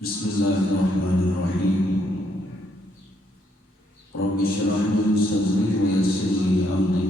بسم الله الرحمن الرحيم. رب اشرح لي صدري ويسر لي أمري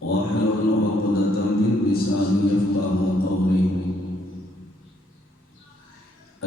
واحلل عقدة من لساني يفقهوا قولي.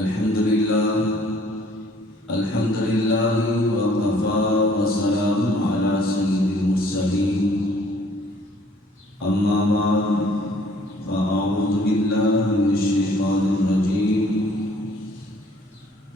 الحمد لله وكفى وسلام على سيد المرسلين. أما بعد فأعوذ بالله من الشيطان الرجيم.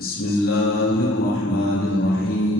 بسم الله الرحمن الرحيم.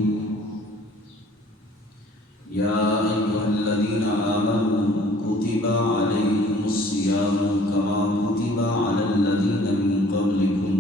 يا أيها الذين آمنوا كتب عليكم الصيام كما كتب على الذين من قبلكم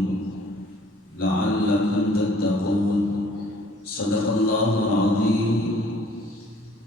لعلكم تتقون. صدق الله العظيم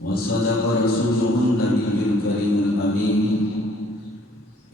وصدق رسوله النبي الكريم الأمين.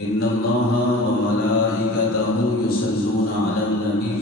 إن الله وملائكته يصلون على النبي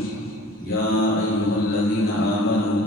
يا أيها الذين آمنوا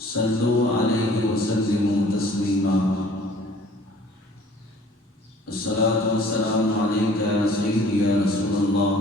صلوا عليه وسلموا تسليما. الصلاة والسلام عليك يا سيدي يا رسول الله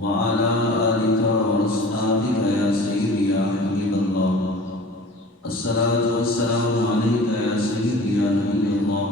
وعلى آلك وأصحابك يا سيدي يا حبيب الله. الصلاة والسلام عليك يا سيدي يا نبي الله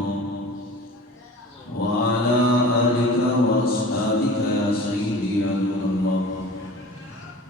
وعلى آلك وأصحابك يا سيدي يا نور الله.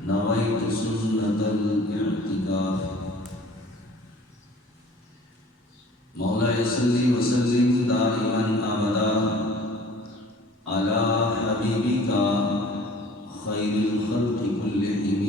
نويت سنة الاعتكاف. مولاي صل وسلم دائما أبدا على حبيبك خير الخلق كلهم.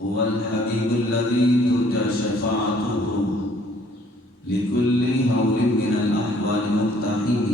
هو الحبيب الذي ترجى شفاعته لكل هول من الأحوال مقتحم.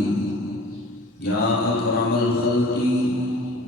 يا أكرم الخلق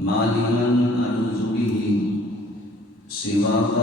ما لمن ألوذ به سواك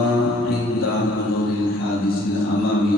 عند حضور الحادث الأمامي.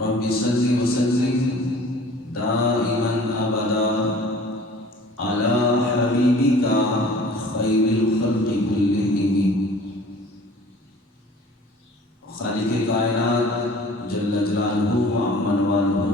رب صل وسلم دائما أبدا على حبيبك خير الخلق كلهم. خالق کائنات جل جلالہ وعمن والہ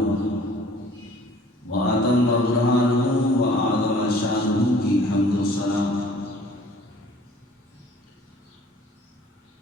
وآدم برہانہ وآدم شانہ کی حمد و ثنا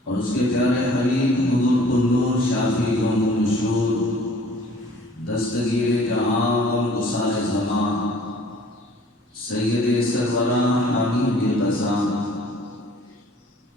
اور اس کے پیارے حبیب حضور النور شافی یوم النشور دستگیر جہاں غم گسار زمان سید سرورہ حبیب غزہ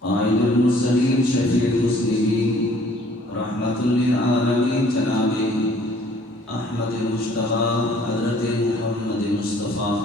قائد المرسلین شفیع المسلمین رحمت للعالمین جناب احمد مجتبیٰ حضرت محمد مصطفیٰ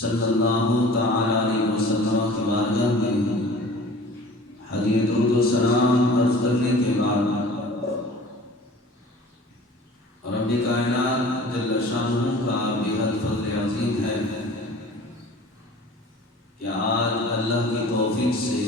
صلی اللہ تعالی علیہ وسلم کی بارگاہ میں ہدیہ درود و سلام عرض کرنے کے بعد رب کائنات جل شانہ کا بےحد فضل عظیم ہے کہ آج اللہ کی توفیق سے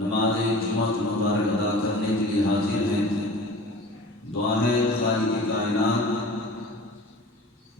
نماز جمعہ مبارک ادا کرنے کے لیے حاضر ہیں. دعا ہے خالق کائنات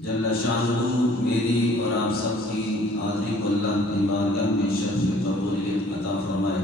جل شانہ میری اور آپ سب کی حاضری کو اللہ کی بارگاہ میں شرف قبولیت عطا فرمائے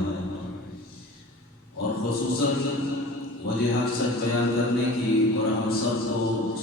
اور خصوصاً وجہ حق سچ بیان کرنے کی اور ہم سب کو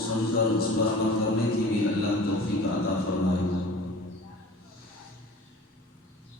سن کر اس پر عمل کرنے کی بھی اللہ توفیق عطا فرمائے.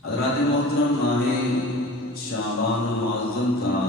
حضرات محترم، ماہ شعبان المعظم کا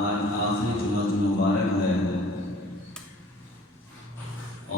آج آخری جمعہ مبارک ہے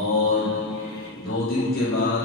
اور 2 دن کے بعد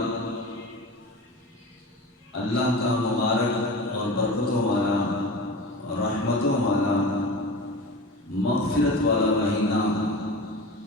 اللہ کا مبارک اور برکتوں والا اور رحمتوں والا مغفرت والا مہینہ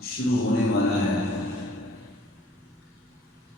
شروع ہونے والا ہے.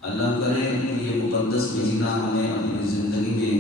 اللہ کرے کہ یہ مقدس مہینہ ہمیں اپنی زندگی میں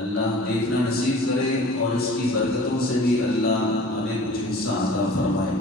اللہ دیکھنا نصیب کرے اور اس کی برکتوں سے بھی اللہ ہمیں کچھ حصہ عطا فرمائے.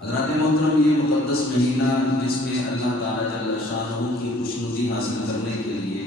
حضرات محترم، یہ مقدس مہینہ جس میں اللہ تعالیٰ جل شانہ کی خوشنودی حاصل کرنے کے لیے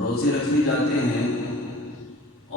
روزے رکھے جاتے ہیں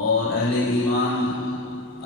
اور اہل ایمان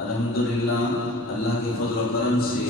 الحمدللہ اللہ کے فضل و کرم سے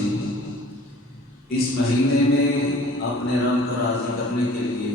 اس مہینے میں اپنے رب کو راضی کرنے کے لیے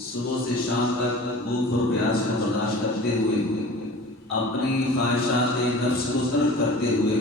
صبح سے شام تک بھوک اور پیاس کو برداشت کرتے ہوئے اپنی خواہشات نفس کو ترک کرتے ہوئے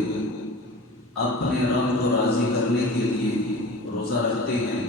اپنے رب کو راضی کرنے کے لیے روزہ رکھتے ہیں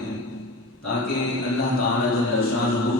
تاکہ اللہ تعالیٰ جل شانہ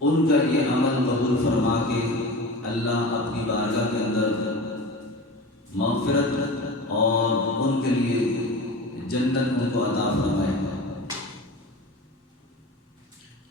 ان کا یہ عمل قبول فرما کے اللہ اپنی بارگاہ کے اندر مغفرت اور ان کے لیے جنت ان کو عطا فرمائے۔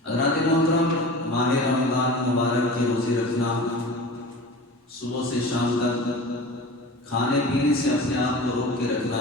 حضرات محترم، ماہ رمضان مبارک کے روزے رکھنا، صبح سے شام تک کھانے پینے سے اپنے آپ کو روک کے رکھنا،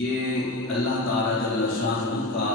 یہ اللہ تعالیٰ جل شانہ کا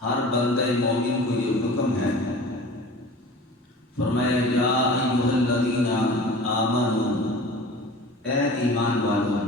ہر بندہ مومن کو یہ حکم ہے۔ فرمایا یا ایھا الذین آمنوا، اے ایمان والو،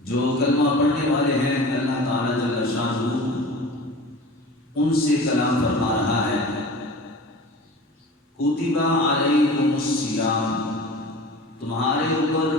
جو کلمہ پڑھنے والے ہیں اللہ تعالیٰ جل شانہ ان سے کلام فرما رہا ہے۔ کتب علیکم الصیام، تمہارے اوپر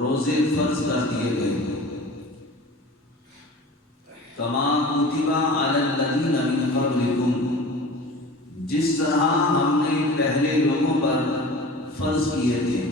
روزے فرض کر دیے گئے، کما کتب علی الذین من قبلکم، جس طرح ہم نے پہلے لوگوں پر فرض کیے تھے،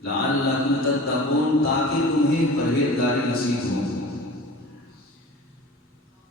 لعلکم تتقون، تاکہ تمہیں پرہیزگاری نصیب ہو۔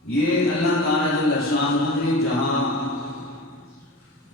یہ اللہ تعالیٰ جل شانہ نے جہاں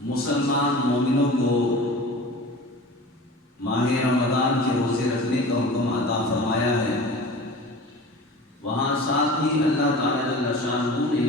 مسلمان مومنوں کو ماہ رمضان کے روزے رکھنے کا حکم عطا فرمایا ہے، وہاں ساتھ ہی اللہ تعالیٰ جل شانہ نے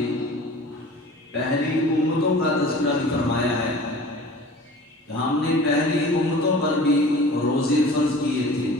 پہلی امتوں کا تذکرہ بھی فرمایا ہے کہ ہم نے پہلی امتوں پر بھی روزے فرض کیے تھے،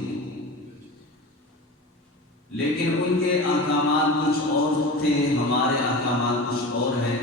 لیکن ان کے احکامات کچھ اور تھے، ہمارے احکامات کچھ اور ہیں،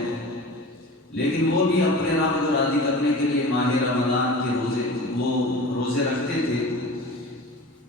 لیکن وہ بھی اپنے رب کو راضی کرنے کے لیے ماہ رمضان کے روزے رکھتے تھے۔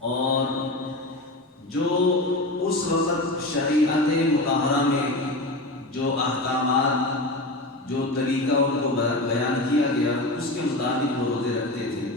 اور جو اس وقت شریعت مطہرہ میں جو احکامات، جو طریقہ ان کو بیان کیا گیا، اس کے مطابق وہ روزے رکھتے تھے۔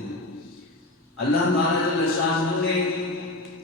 اللہ تعالیٰ جل شانہ نے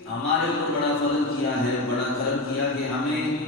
ہمارے اوپر بڑا فضل کیا ہے، بڑا کرم کیا کہ ہمیں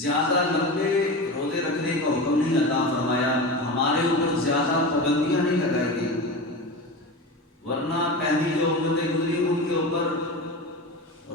زیادہ لمبے روزے رکھنے کا حکم نہیں عطا فرمایا، ہمارے اوپر زیادہ پابندیاں نہیں لگائی گئی، ورنہ پہلی جو امتیں گزری ان کے اوپر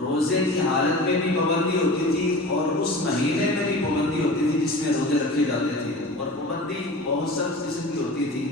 روزے کی حالت میں بھی پابندی ہوتی تھی اور اس مہینے میں بھی پابندی ہوتی تھی جس میں روزے رکھے جاتے تھے، اور پابندی بہت سخت قسم کی ہوتی تھی،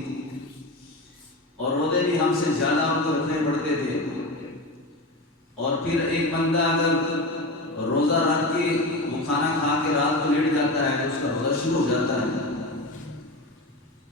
اور روزے بھی ہم سے زیادہ ہم کو رکھنے پڑتے تھے۔ اور پھر ایک بندہ اگر روزہ رکھ کے وہ کھانا کھا کے رات کو لیٹ جاتا ہے تو اس کا روزہ شروع ہو جاتا ہے،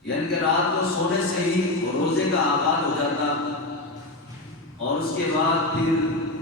یعنی کہ رات کو سونے سے ہی روزے کا آغاز ہو جاتا، اور اس کے بعد پھر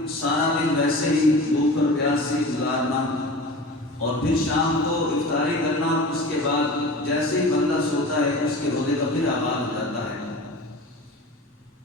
سارا دن ویسے ہی بھوک اور پیاس سے گزارنا، اور پھر شام کو افطاری کرنا، اس کے بعد جیسے ہی بندہ سوتا ہے اس کے روزے کا پھر آغاز ہو جاتا ہے۔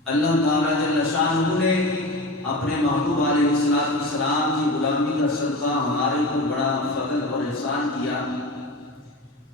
اللہ تعالیٰ جل شانہ نے اپنے محبوب علیہ السلام کی غلامی کا صدقہ ہمارے اوپر بڑا فضل اور احسان کیا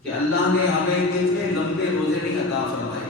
کہ اللہ نے ہمیں کتنے لمبے روزے نہیں عطا فرمائے۔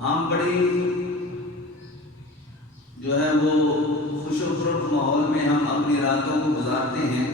ہم بڑی جو ہے وہ خوش و خرم ماحول میں ہم اپنی راتوں کو گزارتے ہیں،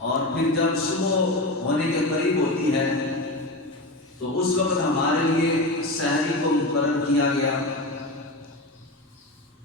اور پھر جب صبح ہونے کے قریب ہوتی ہے تو اس وقت ہمارے لیے سحری کو مقرر کیا گیا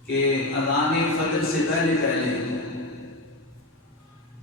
کہ اذان فجر سے پہلے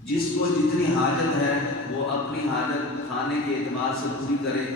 جس کو جتنی حاجت ہے وہ اپنی حاجت کھانے کے اعتبار سے پوری کرے،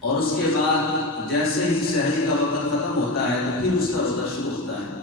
اور اس کے بعد جیسے ہی سحری کا وقت ختم ہوتا ہے تو پھر اس کا روزہ شروع ہوتا ہے،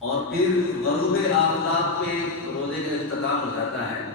اور پھر غروب آفتاب پہ روزے کا اختتام ہو جاتا ہے۔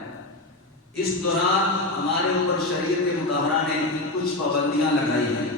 اس دوران ہمارے اوپر شریعت مطہرہ نے کچھ پابندیاں لگائی ہیں،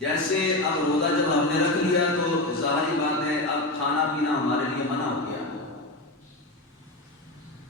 جیسے اب روزہ جب ہم نے رکھ لیا تو ظاہری بات ہے اب کھانا پینا ہمارے لیے منع ہو گیا۔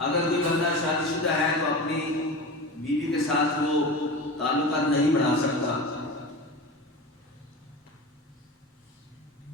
اگر کوئی بندہ شادی شدہ ہے تو اپنی بیوی کے ساتھ وہ تعلقات نہیں بڑھا سکتا،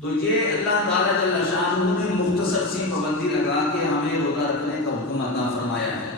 تو یہ اللہ تعالیٰ جل شانہ نے مختصر سی پابندی لگا کے ہمیں روزہ رکھنے کا حکم عطا فرمایا ہے۔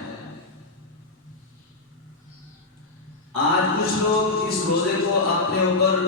آج کچھ لوگ اس روزے کو اپنے اوپر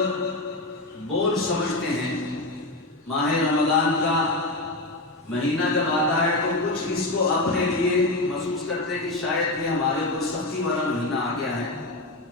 بوجھ سمجھتے ہیں، ماہ رمضان کا مہینہ جب آتا ہے تو کچھ اس کو اپنے لیے محسوس کرتے ہیں کہ شاید یہ ہمارے اوپر سختی والا مہینہ آ گیا ہے،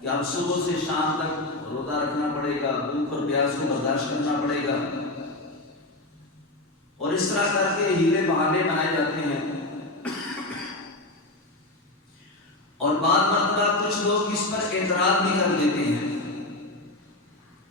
کہ اب صبح سے شام تک روزہ رکھنا پڑے گا، بھوک اور پیاس کو برداشت کرنا پڑے گا، اور اس طرح کر کے ہیلے بہانے بنائے جاتے ہیں۔ اور بعض مرتبہ کچھ لوگ اس پر اعتراض بھی کر دیتے ہیں،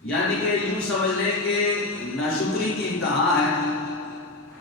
یعنی کہ یوں سمجھ لیں کہ ناشکری کی انتہا ہے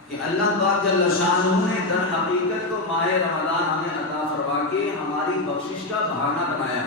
کہ اللہ پاک جل شانہ نے در حقیقت کو ماہ رمضان ہمیں عطا فرما کے ہماری بخشش کا بہانہ بنایا،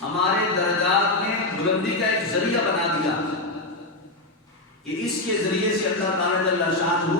ہمارے درجات میں بلندی کا ایک ذریعہ بنا دیا کہ اس کے ذریعے سے اللہ تعالیٰ جل شانہ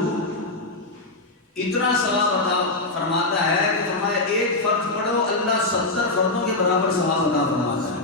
اتنا ثواب عطا فرماتا ہے کہ فرمایا ایک فرض پڑھو اللہ 70 فرضوں کے برابر ثواب عطا فرماتا ہے۔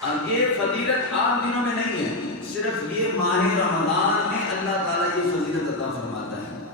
اب یہ فضیلت عام دنوں میں نہیں ہے، صرف یہ ماہ رمضان میں اللہ تعالیٰ یہ فضیلت عطا فرماتا ہے۔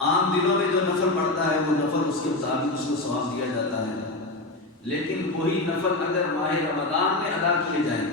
عام دنوں میں جو نفل پڑھتا ہے وہ نفل اس کے مطابق اس کو ثواب دیا جاتا ہے، لیکن وہی نفل اگر ماہ رمضان میں ادا کیے جائیں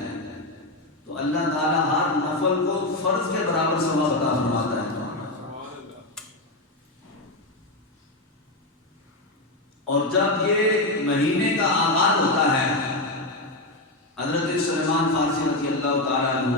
تو اللہ تعالیٰ ہر نفل کو فرض کے برابر ثواب عطا فرماتا ہے۔ اور جب یہ مہینے کا آغاز ہوتا ہے، حضرت سلیمان فارسی رضی اللہ تعالیٰ عنہ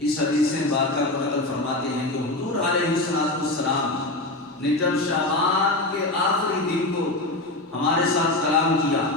اس حدیث مبارکہ کو نقل فرماتے ہیں کہ حضور علیہ السلام نے جب شعبان کے آخری دن کو ہمارے ساتھ کلام کیا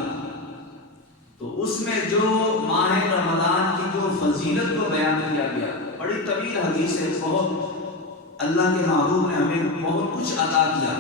تو اس میں جو ماہ رمضان کی جو فضیلت کو بیان کیا گیا، بڑی طویل حدیث ہے، بہت اللہ کے محبوب نے ہمیں بہت کچھ عطا کیا۔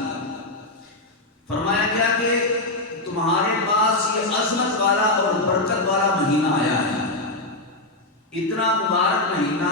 فرمایا گیا کہ تمہارے پاس یہ عظمت والا اور برکت والا مہینہ آیا ہے، اتنا مبارک مہینہ،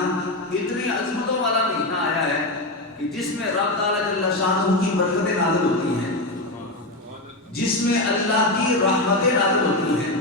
اتنی عظمتوں والا مہینہ آیا ہے کہ جس میں رب تعالیٰ جل شانہ کی برکتیں نازل ہوتی ہیں، جس میں اللہ کی رحمتیں نازل ہوتی ہیں،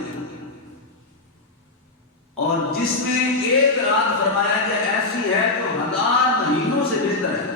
اور جس میں ایک رات فرمایا گیا ایسی ہے جو 1000 مہینوں سے بہتر ہے۔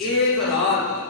ایک رات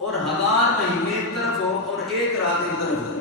اور 1000 مہینے ایک طرف ہو اور ایک رات ایک طرف ہو،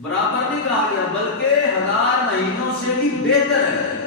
برابر نہیں کہا گیا بلکہ 1000 مہینوں سے بھی بہتر ہے۔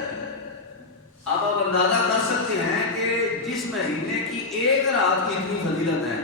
اب آپ اندازہ کر سکتے ہیں کہ جس مہینے کی ایک رات کی اتنی فضیلت ہے،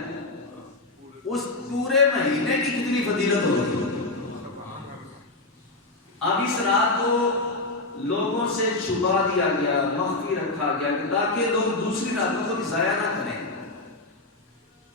اس پورے مہینے کی کتنی فضیلت ہوگی۔ اب اس رات کو لوگوں سے چھپا دیا گیا، مخفی رکھا گیا تاکہ لوگ دوسری راتوں کو بھی ضائع نہ کریں،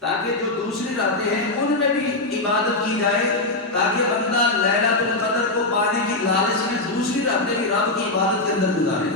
تاکہ جو دوسری راتیں ہیں ان میں بھی عبادت کی جائے، تاکہ بندہ لیلۃ القدر کو پانے کی لالچ میں دوسری راتیں بھی رب کی عبادت کے اندر گزارے۔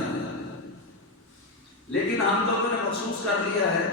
لیکن ہم لوگوں نے محسوس کر لیا ہے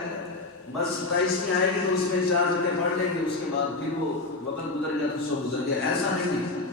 بس 27 آئے گی تو اس میں 4 رکعتیں پڑھ لیں گے، اس کے بعد پھر وہ وقت گزر گیا تو سو گزر گیا، ایسا نہیں ہے۔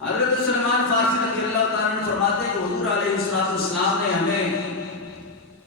حضرت سلیمان فارسی رضی اللہ تعالیٰ عنہ فرماتے ہیں کہ حضور علیہ السلام نے ہمیں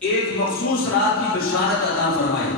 ایک مخصوص رات کی بشارت عطا فرمائی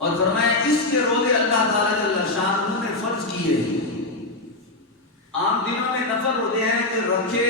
اور فرمایا اس کے روزے اللہ تعالیٰ جل شانہ نے فرض کیے۔ عام دنوں میں نفل روزے ہیں کہ رکھے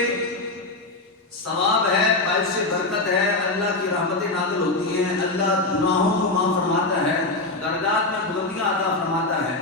ثواب ہے، باعث برکت ہے، اللہ کی رحمتیں نازل ہوتی ہیں، اللہ گناہوں کو معاف فرماتا ہے، درجات میں بلندیاں عطا فرماتا ہے۔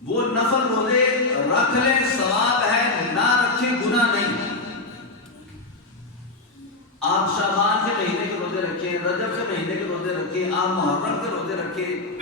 وہ نفل روزے رکھ لیں ثواب ہے، نہ رکھیں گناہ نہیں۔ آپ شعبان کے مہینے کے روزے رکھیں، رجب کے مہینے کے روزے رکھیں، آپ محرم کے روزے رکھیں،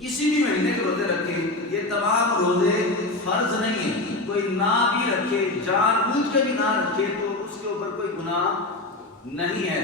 کسی بھی مہینے کے روزے رکھیں، یہ تمام روزے فرض نہیں ہیں۔ کوئی نہ بھی رکھے، جان بوجھ کے بھی نہ رکھے تو اس کے اوپر کوئی گناہ نہیں ہے،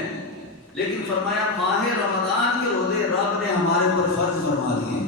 لیکن فرمایا ماہ رمضان کے روزے رب نے ہمارے اوپر فرض فرما دیے۔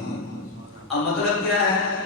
اب مطلب کیا ہے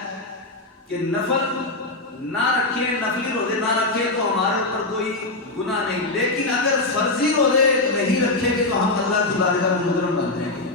کہ نفل نہ رکھے، نفلی روزے نہ رکھے تو ہمارے اوپر کوئی گناہ نہیں، لیکن اگر فرضی روزے نہیں رکھیں گے تو ہم اللہ کی بارگاہ میں مجرم بن جائیں گے۔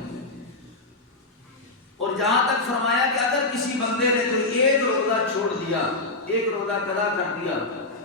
اور جہاں تک فرمایا کہ اگر کسی بندے نے کوئی ایک روزہ چھوڑ دیا، ایک روزہ قضا کر دیا،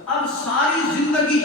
اب ساری زندگی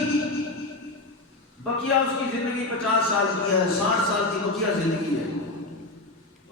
بقیہ اس کی زندگی 50 سال کی ہے، 60 سال کی بقیہ زندگی ہے،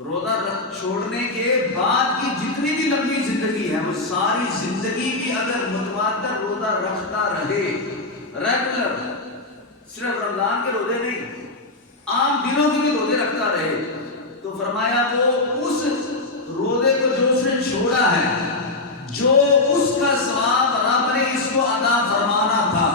روزہ چھوڑنے کے بعد کی جتنی بھی لمبی زندگی ہے وہ ساری زندگی بھی اگر متواتر روزہ رکھتا رہے، ریگولر، صرف رمضان کے روزے نہیں عام دنوں کے بھی روزے رکھتا رہے، تو فرمایا وہ اس روزے کو جو اس نے چھوڑا ہے، جو اس کا ثواب رب نے اس کو عطا فرمانا تھا،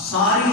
ساری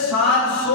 700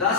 10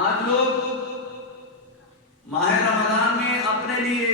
آج لوگ ماہ رمضان میں اپنے لیے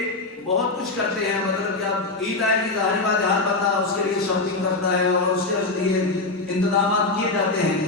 بہت کچھ کرتے ہیں، مطلب کہ اب عید آئے گی، ظاہر بات ہے ہر بندہ اس کے لیے شاپنگ کرتا ہے اور اس کے لیے انتظامات کیے جاتے ہیں،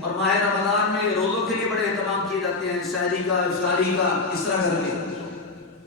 اور ماہ رمضان میں روزوں کے لیے بڑے اہتمام کیے جاتے ہیں، سحری کا، افطاری کا، اس طرح کر کے۔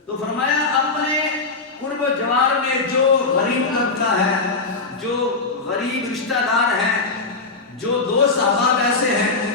تو فرمایا اپنے قرب و جوار میں جو غریب طبقہ ہے، جو غریب رشتہ دار ہیں، جو دوست احباب ایسے ہیں،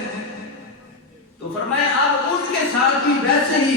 تو فرمایا اب ان کے ساتھ بھی ویسے ہی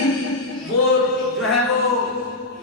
وہ جو ہے وہ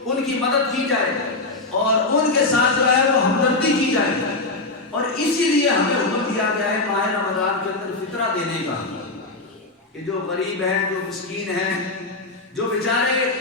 ان کی مدد کی جائے اور ان کے ساتھ جو ہے وہ ہمدردی کی جائے، اور اسی لیے ہمیں حکم دیا گیا ہے ماہ رمضان کے اندر فطرہ دینے کا، کہ جو غریب ہیں، جو مسکین ہیں، جو بیچارے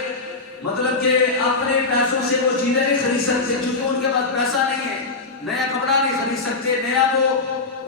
مطلب کہ اپنے پیسوں سے وہ چیزیں نہیں خرید سکتے، چونکہ ان کے پاس پیسہ نہیں ہے، نیا کپڑا نہیں خرید سکتے، نیا وہ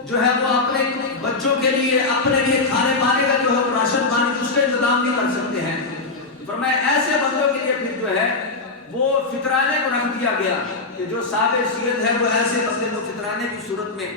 جو ہے وہ اپنے بچوں کے لیے، اپنے لیے کھانے پانے کا جو ہے وہ راشن پانی اس کا انتظام نہیں کر سکتے ہیں، فرمایا ایسے بندوں کے لیے پھر جو ہے وہ فطرانے کو رکھ دیا گیا کہ جو صاحب حیثیت ہے وہ ایسے بندے کو فطرانے کی صورت میں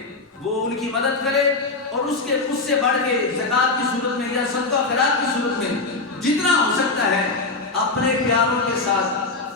وہ ان کی مدد کرے، اور اس سے بڑھ کے زکات کی صورت میں یا صدقہ خیرات کی صورت میں جتنا ہو سکتا ہے اپنے پیاروں کے ساتھ،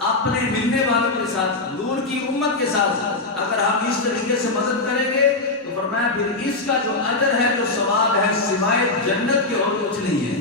اپنے ملنے والوں کے ساتھ، نور کی امت کے ساتھ اگر ہم اس طریقے سے مدد کریں گے تو فرمایا پھر اس کا جو اجر ہے، جو ثواب ہے، سوائے جنت کے اور کچھ نہیں ہے۔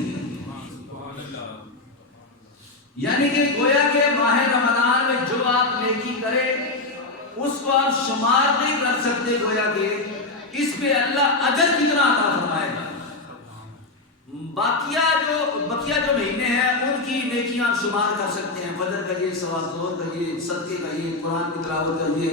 یعنی کہ گویا کہ ماہ رمضان میں جو آپ نیکی کرے اس کو آپ شمار نہیں کر سکتے، گویا کہ اس پہ اللہ اجر کتنا عطا فرمائے گا۔ بقیہ جو مہینے ہیں ان کی نیکیاں آپ شمار کر سکتے ہیں، فجر کا یہ ثواب، ظہر کا یہ، صدقے کا یہ، قرآن کی تلاوت کا یہ،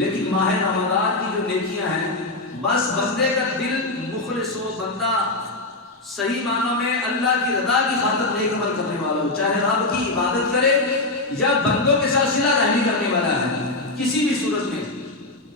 لیکن ماہ رمضان کی جو نیکیاں ہیں بس بندے کا دل مخلص ہو، بندہ صحیح معنوں میں اللہ کی رضا کی خاطر نیک عمل کرنے والا ہو، چاہے رب کی عبادت کرے یا بندوں کے ساتھ صلہ رحمی کرنے والا ہے، کسی بھی صورت میں،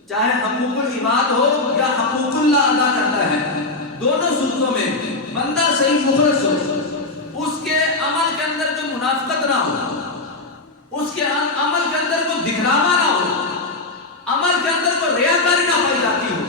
چاہے حقوق العباد ہو یا حقوق اللہ ادا کرتا ہے، دونوں صورتوں میں بندہ صحیح مخلص ہو، اس کے عمل کے اندر جو منافقت نہ ہو، اس کے عمل کے اندر کوئی دکھلاوا نہ ہو، عمل کے اندر کوئی ریاکاری نہ پائی جاتی ہو،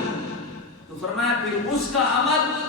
تو فرمایا پھر اس کا عمل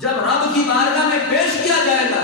جب رب کی بارگاہ میں پیش کیا جائے گا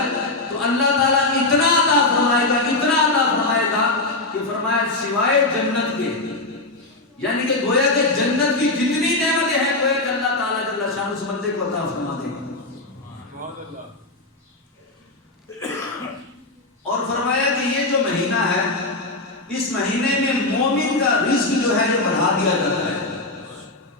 تو اللہ تعالیٰ اتنا عطا فرمائے گا، اتنا عطا فرمائے گا کہ فرمایا سوائے جنت کے، یعنی کہ گویا کہ جنت کی جتنی نعمتیں ہیں گویا کہ اللہ تعالیٰ جل شانہ اس بندے کو عطا فرما دے گا۔ اور فرمایا کہ یہ جو مہینہ ہے اس مہینے میں مومن کا رزق جو ہے یہ بڑھا دیا جاتا ہے۔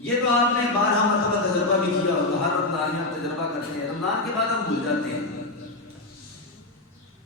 یہ تو آپ نے 12 مرتبہ تجربہ بھی کیا ہوگا، ہر رمضان میں تجربہ کرتے ہیں، رمضان کے بعد ہم بھول جاتے ہیں۔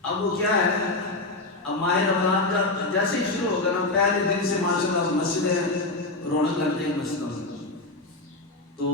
اب وہ کیا ہے، اب ماہ رمضان جب جیسے ہی شروع ہوگا نا، پہلے دن سے ماشاءاللہ مسجدیں رونق لگ جائیں مسجدوں میں، تو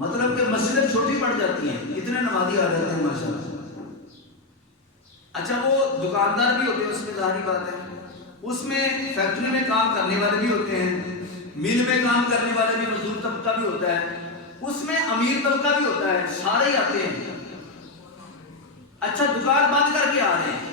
مطلب کہ مسجدیں چھوٹی پڑ جاتی ہیں، اتنے نمازی آ جاتے ہیں ماشاءاللہ۔ اچھا وہ دکاندار بھی ہوتے ہیں، اس میں ظاہری بات ہے، اس میں فیکٹری میں کام کرنے والے بھی ہوتے ہیں، مل میں کام کرنے والے بھی، مزدور طبقہ بھی ہوتا ہے، اس میں امیر طبقہ بھی ہوتا ہے، سارے ہی آتے ہیں۔ اچھا دکان بند کر کے آ رہے ہیں،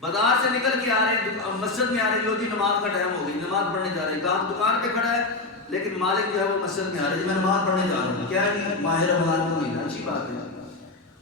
بازار سے نکل کے آ رہے ہیں، مسجد میں آ رہے ہیں، لو جی نماز کا ٹائم ہو گئی، نماز پڑھنے جا رہے ہیں، کام دکان پہ کھڑا ہے لیکن مالک جو ہے وہ مسجد میں آ رہے ہیں، میں نماز پڑھنے جا رہا ہوں، کیا ہے ماہ رمضان کا مہینہ، اچھی بات ہے۔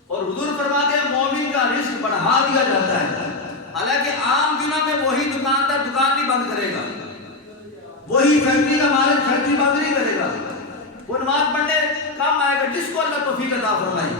اور حضور فرماتے ہیں مومن کا رزق بڑھا دیا جاتا ہے، حالانکہ عام دنوں میں وہی دکاندار دکان نہیں بند کرے گا، وہی فیکٹری کا مالک فیکٹری بند نہیں کرے گا، وہ نماز پڑھنے کام آئے گا جس کو اللہ توفیق عطا فرمائے۔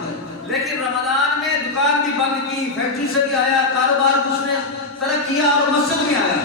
لیکن رمضان میں دکان بھی بند کی، فیکٹری سے بھی آیا، کاروبار اس نے ترک کیا اور مسجد میں آیا،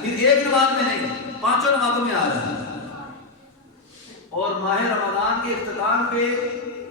پھر ایک نماز میں نہیں 5 نمازوں میں آ رہا ہے۔ اور ماہ رمضان کے اختتام پہ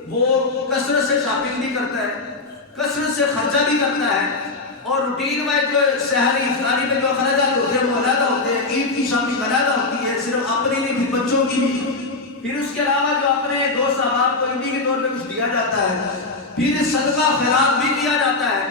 وہ کثرت سے شاپنگ بھی کرتا ہے، کثرت سے خرچہ بھی کرتا ہے، اور روٹین میں جو سحری افطاری میں جو اخراجات ہوتے ہیں وہ علیحدہ ہوتے ہیں، عید کی شاپنگ علیحدہ ہوتی ہے، صرف اپنی نہیں بھی بچوں کی بھی، پھر اس کے علاوہ جو اپنے دوست احباب کو عیدی کے طور پہ کچھ دیا جاتا ہے، پھر صدقہ خیرات بھی کیا جاتا ہے،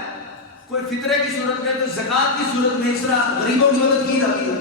کوئی فطرے کی صورت میں، کوئی زکات کی صورت میں، اس طرح غریبوں کی مدد کی جاتی ہے۔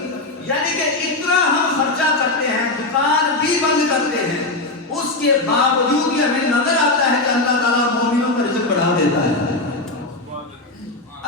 یعنی کہ اتنا ہم خرچہ کرتے ہیں، دکان بھی بند کرتے ہیں، اس کے باوجود یہ ہمیں نظر آتا ہے کہ اللہ تعالیٰ مومنوں کا رزق بڑھا دیتا ہے۔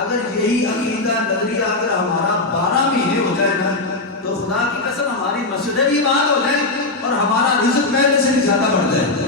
اگر یہی عقیدہ نظریہ اگر ہمارا 12 مہینے ہو جائے نا تو خدا کی قسم ہماری مسجدیں بھی بند ہو جائیں اور ہمارا رزق پہلے سے بھی زیادہ بڑھ جائے۔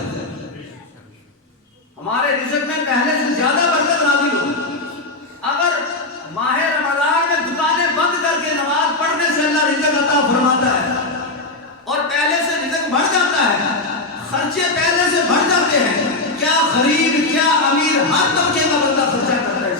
ہمارے رزق میں پہلے سے زیادہ برکت نازل ہو. اگر ماہ رمضان میں دکانیں بند کر کے نماز پڑھنے سے اللہ رزق عطا فرماتا ہے اور پہلے سے رزق بڑھ جاتا ہے, خرچے پہلے سے بڑھ جاتے ہیں. کیا غریب کیا امیر ہر طبقے کا بندہ خرچہ کرتا ہے.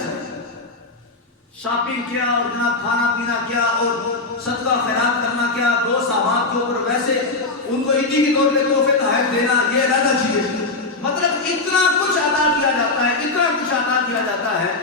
شاپنگ کیا اور جناب کھانا پینا کیا اور صدقہ خیرات کرنا کیا, دوست احباب کے اوپر ویسے ان کو عیدی کے طور پہ تحفے تحائف دینا, یہ علیحدہ چیز ہے. مطلب اتنا کچھ عطا کیا جاتا ہے, اتنا کچھ عطا کیا جاتا ہے,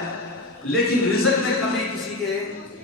لیکن رزق میں کمی کسی کے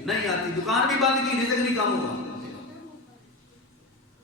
نہیں آتی. دکان بھی بند کی, رزق نہیں کم ہوا.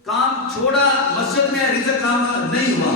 کام چھوڑا مسجد میں, رزق کام نہیں ہوا.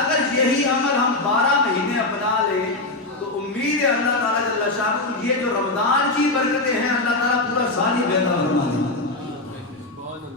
اگر یہی عمل ہم 12 مہینے اپنا لیں تو امید ہے اللہ تعالیٰ جل شانہ یہ جو رمضان کی برکتیں ہیں اللہ تعالیٰ پورا سال ہی بہتر فرما دے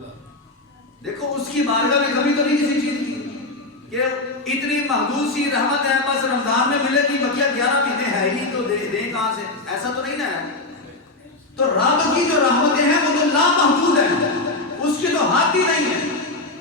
گا. دیکھو اس کی بارگاہ میں کمی تو نہیں کسی چیز کی کہ اتنی محدود سی رحمت ہے بس رمضان میں ملے گی, بقیہ 11 مہینے ہے ہی تو دیں کہاں سے, ایسا تو نہیں نا ہے. تو رب کی جو رحمتیں ہیں وہ تو لامحدود ہیں, اس کی تو حد ہی نہیں ہے,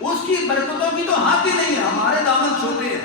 اس کی برکتوں کی تو حد ہی نہیں ہے. ہمارے دامن چھوٹے ہیں,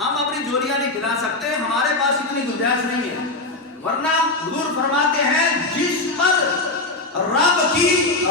ہم اپنی جولیاں نہیں گنا سکتے, ہمارے پاس اتنی گنجائش نہیں ہے. ورنہ حضور فرماتے ہیں جس پر رب کی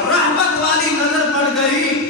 رحمت والی نظر پڑ گئی,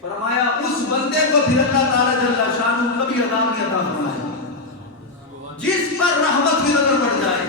فرمایا اس بندے کو پھر اللہ تعالیٰ جل شانہ کبھی عذاب نہیں عطا فرمائے. جس پر رحمت کی نظر پڑ جائے,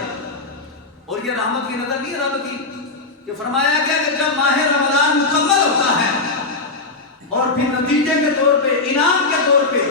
اور یہ رحمت کی نظر نہیں رب کی کہ فرمایا گیا کہ جب ماہ رمضان مکمل ہوتا ہے اور پھر نتیجے کے طور پہ, انعام کے طور پہ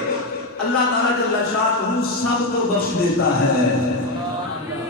اللہ تعالیٰ جل شانہ سب کو بخش دیتا ہے,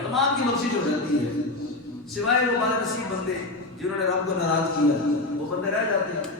تمام کی بخشش ہو جاتی ہے, سوائے وہ بد نصیب بندے جنہوں نے رب کو ناراض کیا, وہ بندے رہ جاتے ہیں.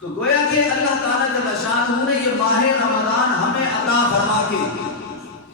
تو گویا کہ اللہ تعالیٰ جل شانہ نے یہ ماہ رمضان ہمیں عطا فرما کے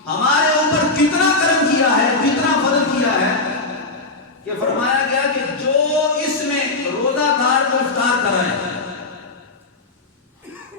ہمارے اوپر کتنا کرم کیا ہے, کتنا فضل کیا ہے کہ فرمایا گیا کہ جو اس میں روزہ دار کو افطار کرائے.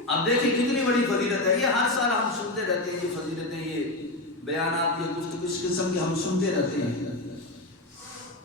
اب دیکھیں کتنی بڑی فضیلت ہے, یہ ہر سال ہم سنتے رہتے ہیں, یہ فضیلتیں, یہ بیانات, یہ گفتگو اس قسم کے ہم سنتے رہتے ہیں,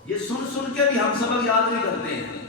یہ سن کے بھی ہم سبق یاد نہیں کرتے ہیں.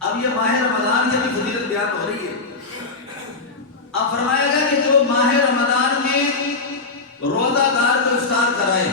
اب یہ ماہ رمضان کی بھی فضیلت بیان ہو رہی ہے. اب فرمایا گیا کہ جو ماہ رمضان میں روزہ دار کو افطار کرائے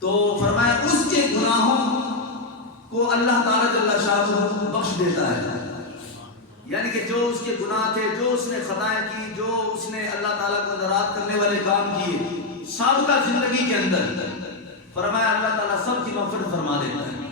تو فرمایا اس کے گناہوں کو اللہ تعالیٰ جل شانہ بخش دیتا ہے. یعنی کہ جو اس کے گناہ تھے, جو اس نے خطائیں کی, جو اس نے اللہ تعالیٰ کو ناراض کرنے والے کام کیے سابقہ زندگی کے اندر, فرمایا اللہ تعالیٰ سب کی مغفرت فرما دیتا ہے.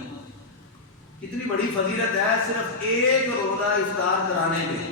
کتنی بڑی فضیلت ہے صرف ایک روزہ افطار کرانے میں,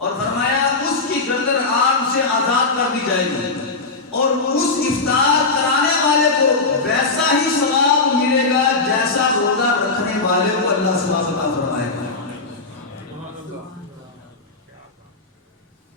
اور فرمایا اس کی گردن آگ سے آزاد کر دی جائے گی اور اس افطار کرانے والے کو ویسا ہی ثواب ملے گا جیسا روزہ رکھنے والے کو اللہ ثواب عطا فرمائے گا.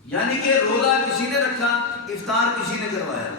یعنی کہ روزہ کسی نے رکھا, افطار کسی نے کروایا,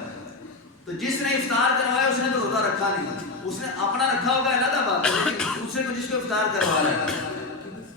تو جس نے افطار کروایا اس نے تو روزہ رکھا نہیں, اس نے اپنا رکھا ہوگا علیحدہ بات ہے, دوسرے کو جس کو افطار کروا رہا ہے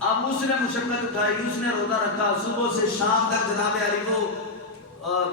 اب اس نے مشقت اٹھائی, اس نے روزہ رکھا, صبح سے شام تک جناب علی کو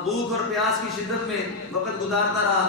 بھوک اور پیاس کی شدت میں وقت گزارتا رہا,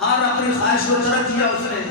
ہر اپنی خواہش کو ترک کیا اس نے,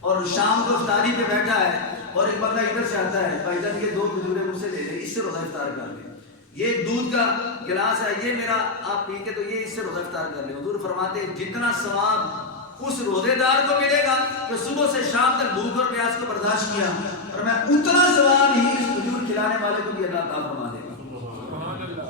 اور شام کو افطاری پہ بیٹھا ہے اور ایک بندہ ادھر سے آتا ہے, بھائی جان یہ 2 کھجوریں مجھ سے لے لیں, اس سے روزہ افطار کر لیں, یہ ایک دودھ کا گلاس ہے یہ میرا, آپ پی کے تو یہ اس سے روزہ افطار کر لیں. حضور فرماتے ہیں جتنا ثواب اس روزے دار کو ملے گا کہ صبح سے شام تک بھوک اور پیاس کو برداشت کیا, اور میں اتنا ثواب ہی اس کھجور کھلانے والے کو بھی اللہ عطا فرما دے گا.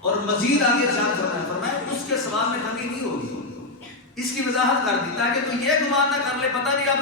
اور مزید آگے ارشاد فرمایا اس کے ثواب میں کمی نہیں ہوگی. اس کی وضاحت کر دی تاکہ تو یہ گمان نہ کر لے, پتہ نہیں اب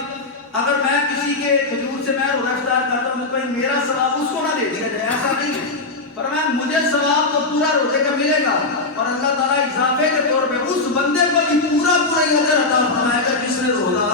اگر میں کسی کے کھجور سے میں روزہ افطار کرتا ہوں تو کہیں میرا ثواب اس کو نہ دے دیا جائے, ایسا نہیں ہے. فرمایا مجھے ثواب تو پورا روزے کا ملے گا, اور اللہ تعالیٰ اضافے کے طور پہ اس بندے کو بھی پورا اجر عطا فرمائے گا جس نے روزہ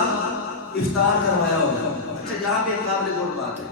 افطار کروایا ہوگا. اچھا یہاں پہ ایک قابل غور بات ہے,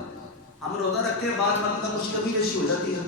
ہم روزہ رکھتے ہیں, بعض مرتبہ کچھ کمی رشی ہو جاتی ہے,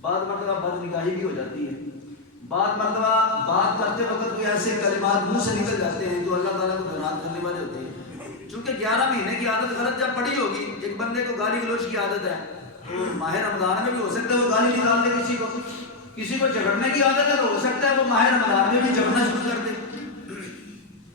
بعض مرتبہ بد نگاہی بھی ہو جاتی ہے, بعض مرتبہ بات کرتے وقت کوئی ایسے کلمات منہ سے نکل جاتے ہیں جو اللہ تعالیٰ کو ناراض کرنے والے ہوتے ہیں. چونکہ 11 مہینے کی عادت غلط جب پڑی ہوگی, ایک بندے کو گالی گلوچ کی عادت ہے تو ماہ رمضان میں بھی ہو سکتا ہے وہ گالی نکال دے, کسی کو جھگڑنے کی عادت ہے تو ہو سکتا ہے وہ ماہ رمضان میں بھی جھگڑنا شروع کر دے.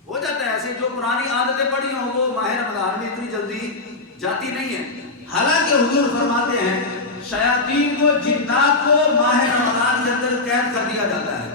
ہو جاتا ہے ایسے, جو پرانی عادتیں پڑی ہوں وہ ماہ رمضان میں اتنی جلدی جاتی نہیں ہے. حالانکہ حضور فرماتے ہیں شیاطین کو، جنات کو ماہ رمضان کے اندر قید کر دیا جاتا ہے،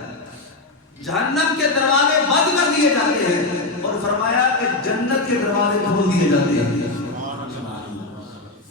جہنم کے دروازے بند کر دیے جاتے ہیں، اور فرمایا کہ جنت کے دروازے کھول دیے جاتے ہیں۔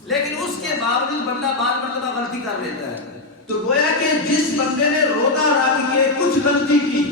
لیکن اس کے باوجود بندہ بعض مرتبہ غلطی کر لیتا ہے، تو گویا کہ جس بندے نے روزہ رکھ کے کچھ غلطی کی،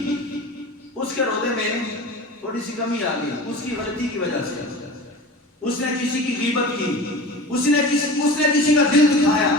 اس کے روزے میں تھوڑی سی کمی آ گئی، اس کی غلطی کی وجہ سے اس نے کسی کی غیبت کی، اس نے کسی کا دل دکھایا،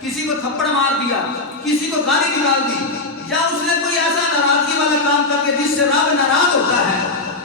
کسی کو تھپڑ مار دیا، کسی کو گالی نکال دی، یا اس نے کوئی ایسا ناراضگی والا کام کر کے جس سے رب ناراض ہوتا ہے،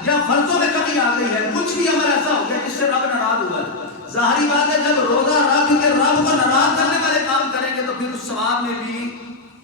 یا فرضوں میں کمی آ گئی ہے، کچھ بھی عمل ایسا ہو گیا جس سے رب ناراض ہوا ہے۔ ظاہری بات ہے جب روزہ رکھ کے رب کو ناراض کرنے والے کام کریں گے تو پھر اس ثواب میں بھی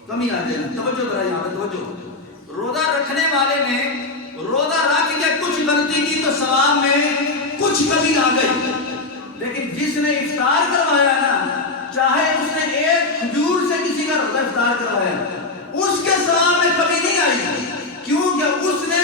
کمی آ جائے گی۔ توجہ ذرا یہاں پہ توجہ، روزہ رکھنے والے نے روزہ رکھ کے کچھ غلطی کی تو ثواب میں کچھ کمی آ گئی، لیکن جس نے افطار کروایا نا، چاہے اس نے ایک کھجور سے کسی کا روزہ افطار کروایا، اس کے ثواب میں کمی نہیں آئی، کیونکہ اس نے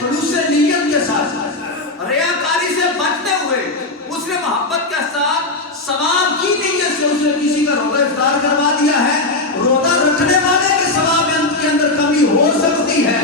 خلوص نیت کے ساتھ، ریاکاری سے بچتے ہوئے، اس نے محبت کے ساتھ ثواب کی نیت سے اس نے کسی کا روزہ افطار کروا دیا ہے۔ روزہ رکھنے والے کے ثواب کے اندر کمی ہو سکتی ہے،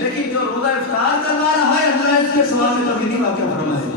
لیکن جو روزہ افطار کروا رہا ہے اللہ اس کے ثواب میں کمی نہیں واقع فرمائے گا۔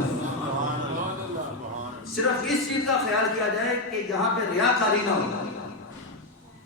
صرف اس چیز کا خیال کیا جائے کہ یہاں پہ ریاکاری نہ ہو،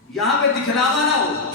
یہاں پہ دکھلاوا نہ ہو۔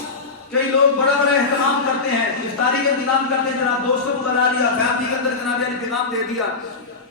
کئی لوگ بڑا بڑا اہتمام کرتے ہیں، افطاری کا انتظام کرتے ہیں، جناب دوستوں کو بلا لیا، فیملی کے اندر جناب یعنی پیغام دے دیا،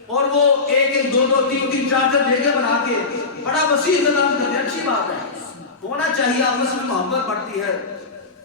اور وہ ایک دو تین چار جگہ بنا کے بڑا وسیع انتظام کرتے ہیں۔ اچھی بات ہے، ہونا چاہیے، آپس میں محبت بڑھتی ہے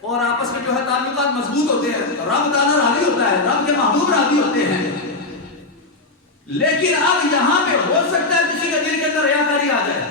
اور آپس میں جو ہے تعلقات مضبوط ہوتے ہیں، رب تعالیٰ راضی ہوتا ہے، رب کے محبوب راضی ہوتے ہیں۔ لیکن اب یہاں پہ ہو سکتا ہے کسی کے دل کے اندر ریاکاری آ جائے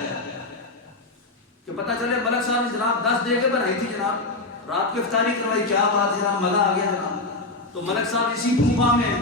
کہ پتہ چلے ملک صاحب نے جناب 10 جگہ بنائی تھی، جناب رات کو افطاری کروائی، کیا بات ہے جناب، مزہ آ گیا جناب، تو ملک صاحب اسی پھوپا میں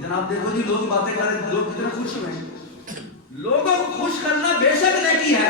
جناب دیکھو جی لوگ باتیں کر رہے ہیں، لوگ کتنے خوش ہوئے ہیں۔ لوگوں کو خوش کرنا بے شک نیکی ہے،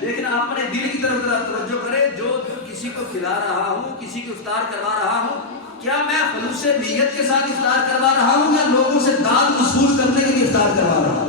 لیکن اپنے دل کی طرف توجہ کرے، جو کسی کو کھلا رہا ہوں، کسی کو افطار کروا رہا ہوں، کیا میں خلوص نیت کے ساتھ افطار کروا رہا ہوں یا لوگوں سے داد وصول کرنے کے لیے افطار کروا رہا ہوں؟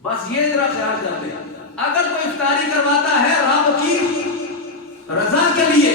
بس یہ ذرا خیال کر لیں۔ اگر کوئی افطاری کرواتا ہے رب کی رضا کے لیے،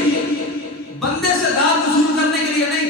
بندے سے داد وصول کرنے کے لیے نہیں،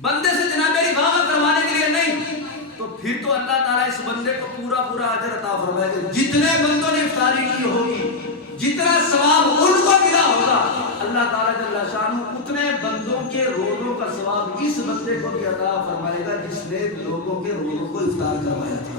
بندے سے جناب میری واہ کروانے کے لیے نہیں، تو پھر تو اللہ تعالیٰ اس بندے کو پورا اجر عطا فرمائے گا۔ جتنے بندوں نے افطاری کی ہوگی، جتنا ثواب ان کو ملا ہوگا، اللہ تعالیٰ جل شانہ اتنے بندوں کے روزوں کا ثواب اس بندے کو بھی عطا فرمائے گا جس نے لوگوں کے روزوں کو افطار کروایا تھا۔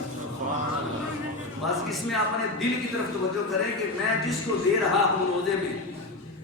بس اس میں اپنے دل کی طرف توجہ کریں کہ میں جس کو دے رہا ہوں روزے میں،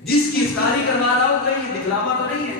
جس کی افطاری کروا رہا ہوں، کہیں دکھلاوا تو نہیں ہے۔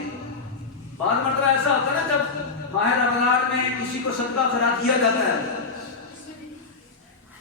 بعض مرتبہ ایسا ہوتا ہے نا جب ماہ رمضان میں کسی کو صدقہ خیرات کیا جاتا ہے،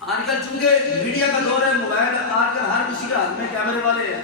آج کل چونکہ میڈیا کا دور ہے، موبائل آج کل ہر کسی کے ہاتھ میں کیمرے والے ہیں،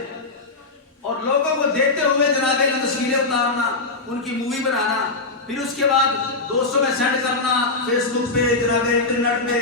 اور لوگوں کو دیکھتے ہوئے جناب تصویریں اتارنا، ان کی مووی بنانا، پھر اس کے بعد دوستوں میں سینڈ کرنا، فیس بک پہ جناب انٹرنیٹ پہ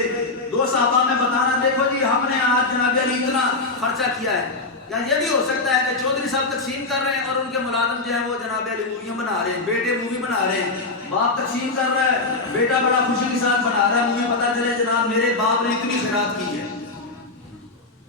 دوست صحابہ میں بتانا، دیکھو جی ہم نے آج جناب اتنا خرچہ کیا ہے۔ یا یہ بھی ہو سکتا ہے کہ چودھری صاحب تقسیم کر رہے ہیں اور ان کے ملازم جو ہیں وہ جناب موویاں بنا رہے ہیں، بیٹے مووی بنا رہے ہیں، باپ تقسیم کر رہا ہے، بیٹا بڑا خوشی کے ساتھ بنا رہا ہے مووی، پتہ چلے جناب میرے باپ نے اتنی خیرات کی ہے۔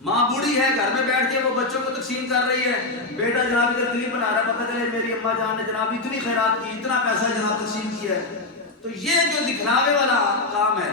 ماں بوڑھی ہے گھر میں بیٹھ کے وہ بچوں کو تقسیم کر رہی ہے، بیٹا جناب ادھر کلپ بنا رہا ہے، پتہ چلے میری اماں جان نے جناب اتنی خیرات کی، اتنا پیسہ جناب تقسیم کیا ہے۔ تو یہ جو دکھلاوے والا کام ہے،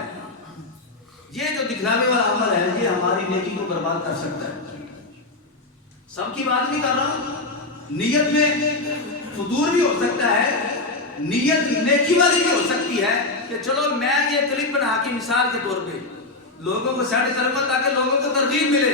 یہ جو دکھلاوے والا عمل ہے، یہ ہماری نیکی کو برباد کر سکتا ہے۔ سب کی بات نہیں کر رہا ہوں، نیت میں فضول بھی ہو سکتا ہے، نیت نیکی والی بھی ہو سکتی ہے کہ چلو میں یہ کلپ بنا کے مثال کے طور پہ لوگوں کو سیٹ کروں گا تاکہ لوگوں کو ترغیب ملے،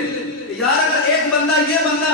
یار اگر ایک بندہ یہ بندہ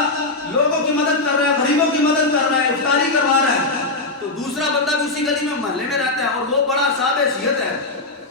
لوگوں کی مدد کر رہا ہے، غریبوں کی مدد کر رہا ہے، افطاری کروا رہا ہے، تو دوسرا بندہ بھی اسی گلی میں محلے میں رہتا ہے اور وہ بڑا صاحب حیثیت ہے،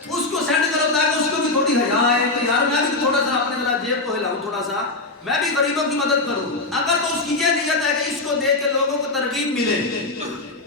اس کو سیٹ کرو تاکہ اس کو بھی تھوڑی حیا آئے کہ یار میں بھی تھوڑا سا اپنے ذرا جیب کو ہلاؤں، تھوڑا سا میں بھی غریبوں کی مدد کروں۔ اگر تو اس کی یہ نیت ہے کہ اس کو دیکھ کے لوگوں کو ترغیب ملے،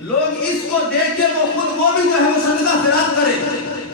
لوگ اس کو دیکھ کے وہ بھی جو ہے وہ صدقہ خیرات کرے،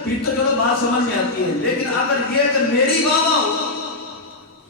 پھر تو چلو بات سمجھ میں آتی ہے۔ لیکن اگر یہ کہ میری واہ ہو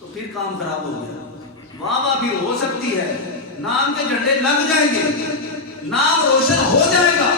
تو پھر کام خراب ہو گیا۔ واہ بھی ہو سکتی ہے، نام کے جھنڈے لگ جائیں گے، نام روشن ہو جائے گا،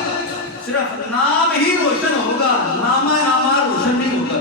صرف نام ہی روشن ہوگا، نامہ اعمال روشن نہیں ہوگا۔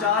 4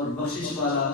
اور بخشش والا،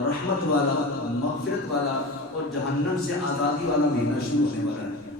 رحمت والا، مغفرت والا اور جہنم سے آزادی والا مہینہ شروع ہونے والا ہے۔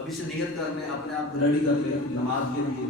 ابھی سے نیت کر لیں، اپنے آپ کو ریڈی کر لیں نماز کے لیے،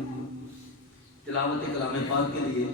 تلاوت کلام پاک کے لیے،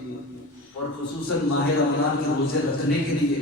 اور خصوصاً ماہ رمضان کے روزے رکھنے کے لیے،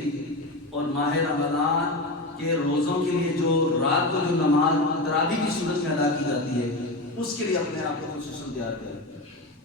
اور ماہ رمضان کے روزوں کے لیے جو رات کو جو نماز تراویح کی صورت میں ادا کی جاتی ہے اس کے لیے اپنے آپ کو خصوصاً تیار کریں۔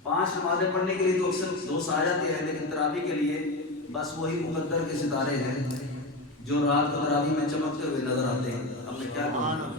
5 نمازیں پڑھنے کے لیے تو اکثر 2 آ جاتے ہیں، لیکن تراویح کے لیے بس وہی مقدر کے ستارے ہیں جو رات کو تراویح میں چمکتے ہوئے نظر آتے ہیں۔ ہم نے کیا کرنا،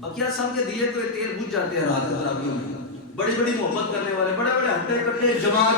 بقیہ سب کے دیے تو تیل بجھ جاتے ہیں رات کو تراویح میں۔ بڑی بڑی محبت کرنے والے، بڑے بڑے ہٹے کٹے جوان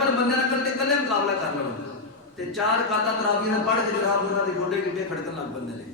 پر بندے نہ کرتے کلے مقابلہ کر لو تے 4 کاتا تراویح میں پڑھ کے جناب انہوں نے گوڈے گٹے کھڑکن لگ بندے نے۔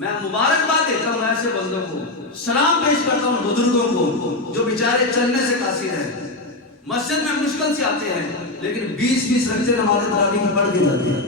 میں مبارکباد دیتا ہوں ایسے بندوں کو، سلام پیش کرتا ہوں بزرگوں کو جو بیچارے چلنے سے قاصر ہیں، مسجد میں مشکل سے آتے ہیں لیکن 20 رکعتیں نماز تراویح میں پڑھ کے جاتے ہیں۔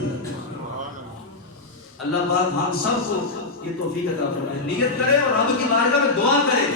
اللہ پاک ہم سب کو یہ توفیق عطا فرمائے۔ نیت کرے اور رب کی بارگاہ میں دعا کرے،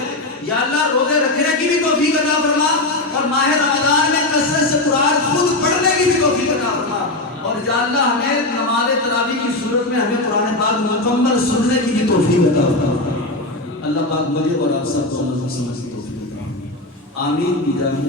یا اللہ روزے رکھنے کی بھی توفیق عطا فرما، اور ماہ رمضان میں کثرت سے قرآن خود پڑھنے کی بھی توفیق عطا فرما، اور یا اللہ ہمیں نماز تراویح کی صورت میں ہمیں قرآن پاک مکمل سننے کی بھی توفیق عطا فرما۔ اللہ پاک مجھے اور آپ سب کو سمجھ کی توفیق عطا فرما۔ آمین بجاہ